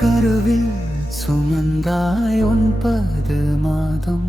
கருவில் சுமந்தாய் 9 மாதம்,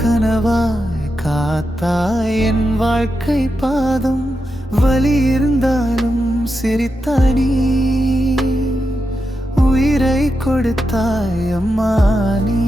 கனவாய் காத்தாய் என் வாழ்க்கை பாதம். வலி இருந்தாலும் சிரித்தாய் நீ, உயிரை கொடுத்தாய் அம்மா நீ.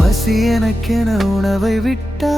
பசி எனக்கென உணவை விட்டாய்,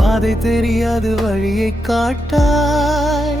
பாதை தெரியாது வழியை காட்டாய்.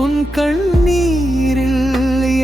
உன் கண்ணீரில்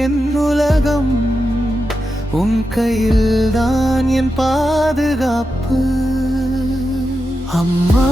என் உலகம், உன் கையில்தான் என் பாதுகாப்பு. அம்மா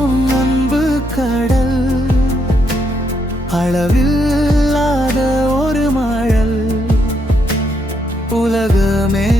உன் அன்பு கடல், அளவில்லாத ஒரு மழல். உலகமே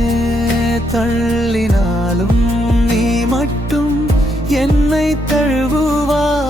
தள்ளினாலும் நீ மட்டும் என்னை தழுவுவாய்.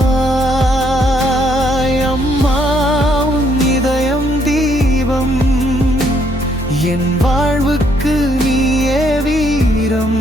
அம்மா உன் இதயம் தீபம், என் வாழ்வுக்கு நீயே வீரம்.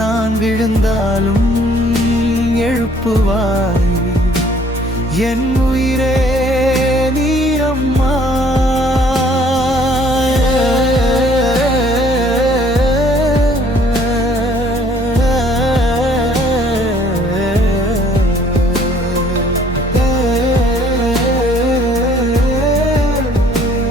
நான் விழுந்தாலும் எழுப்புவாய் என் உயிரே நீ அம்மா.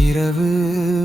இரவு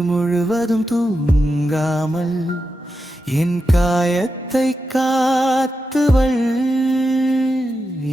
முழுவதும் தூங்காமல் என் காயத்தை காத்துவள்,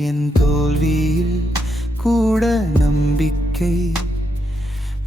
என் தோல்வியில் கூட நம்பிக்கை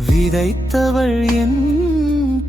விதைத்தவள் என்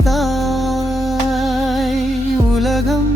தாய். உலகம்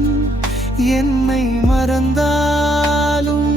என்னை மறந்தாலும்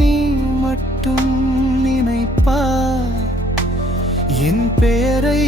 நீ மட்டும் நினைப்பாய். என் பெயரை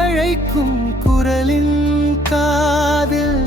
அழைக்கும் குரலின் காதில்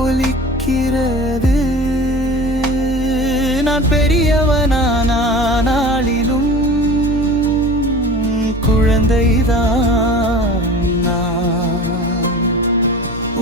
ஒலிக்கிறது. நான் பெரியவனான நாளிலும் குழந்தைதான் நான்.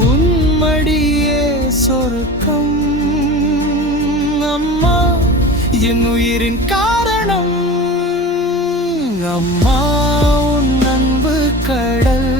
உன்மடியே சொர்க்கம் அம்மா, என் உயிரின் காரணம். அம்மா உன் அன்பு கடல்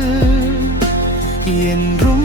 என்றும்